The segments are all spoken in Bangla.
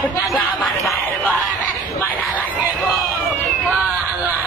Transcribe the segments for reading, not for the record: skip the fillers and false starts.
আমার ভাইয়ের মারা লাগে গো আল্লাহ,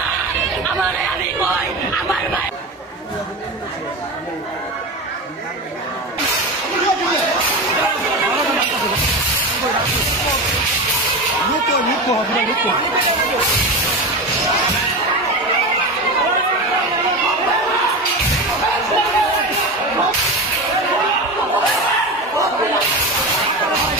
আমার আমি কই আমার ভাই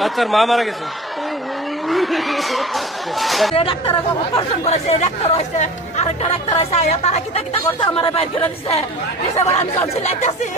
বাচ্চার মা মারা গেছে। ডাক্তার অপারেশন করেছে, ডাক্তার হয়েছে, আরেকটা ডাক্তার আছে তারা কিতা কিতা করছে আমার বাইর করে দিচ্ছে। আমি যখন সিলাইতেছি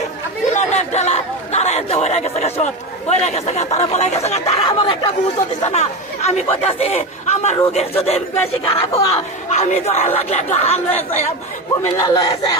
তারা এত হয়ে গেছে সব হয়ে গেছে, তারা বলে গেছে তারা আমার একটা বুঝতে দিচ্ছে না। আমি কইতেছি আমার রোগের যদি বেশি খারাপ হওয়া আমি দয়া লাগলে ঢাল লয়ে যাই, কুমিল্লা লয়ে যাই।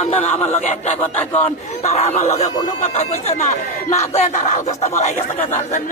আপনারা আমার লগে একটা কথা কন, তারা আমার লগে কোনো কথা কইছে না, না কয়ে তারা আলগস্তা বলাই গেছে তার জন্য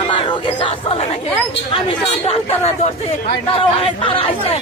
আমার রোগী যা চলে নাকি। আমি যখন ডাক্তারে ধরছি তারা আইসে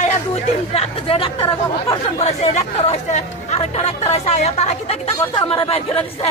আয়া 2-3 ডাক্তার, যে ডাক্তার অপারেশন করেছে এই ডাক্তার হয়েছে, আরেকটা ডাক্তার আছে তারা কিতা কিতা করছে আমার বাইর করে দিচ্ছে।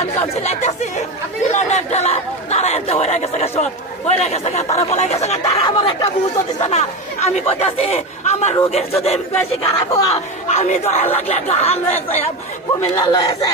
আমি যখন সিলাইতেছি তারা এত হয়ে গেছে সব হয়ে গেছে, তারা বলে গেছে তারা আমার একটা বুঝতে দিচ্ছে না। আমি কইতেছি আমার রোগের যদি বেশি খারাপ হওয়া আমি দয়া লাগলে ঢাল লয়ে যাই, কুমিল্লা লয়ে যাই।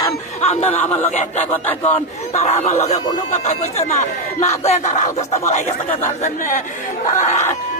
আপনারা আমার লগে একটা কথা কন, তারা আমার লগে কোনো কথা কইছে না, না কয়ে তারা আলগস্তা বলাই গেছে তার জন্য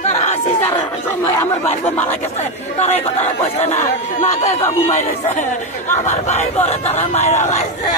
তারা সিজারের সময় আমার ভাই মারা গেছে, তারা এই কথাটা কইছে না, না কয়ে ঘুমাই রয়েছে। আমার ভাই ঘরে তারা মাইরা লাইছে।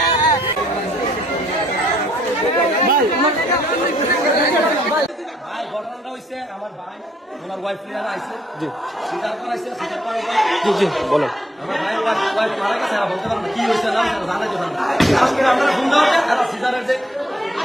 ঘটনাটা হইছে আমার ভাই ওনার ওয়াইফ লিয়ার আইছে, জি সিজার করাইছে, সিজার করার পর জি বলো আমার ভাই ওয়াইফ মারা গেছে, আর বলতে পারবো কি হইছে না জানা যাবে না। আজকে আমরা ফোন দাও আর সিজারের যে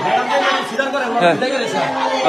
ম্যাডাম যে সিজার করে ওরা বিদায় করেছে।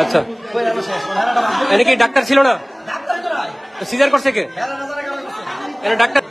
আচ্ছা কই আমরা শেষ ওনারা এনে কি ডাক্তার ছিল না? ডাক্তার তো নাই, তো সিজার করছে কে? এরা নজরে গেল করছে এরা ডাক্তার।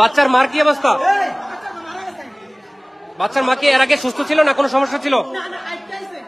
বাচ্চার মার কি অবস্থা? বাচ্চার মা কি এর আগে সুস্থ ছিল না, কোনো সমস্যা ছিল? না না আইতাইছে।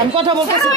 আমি কথা বলতেছি।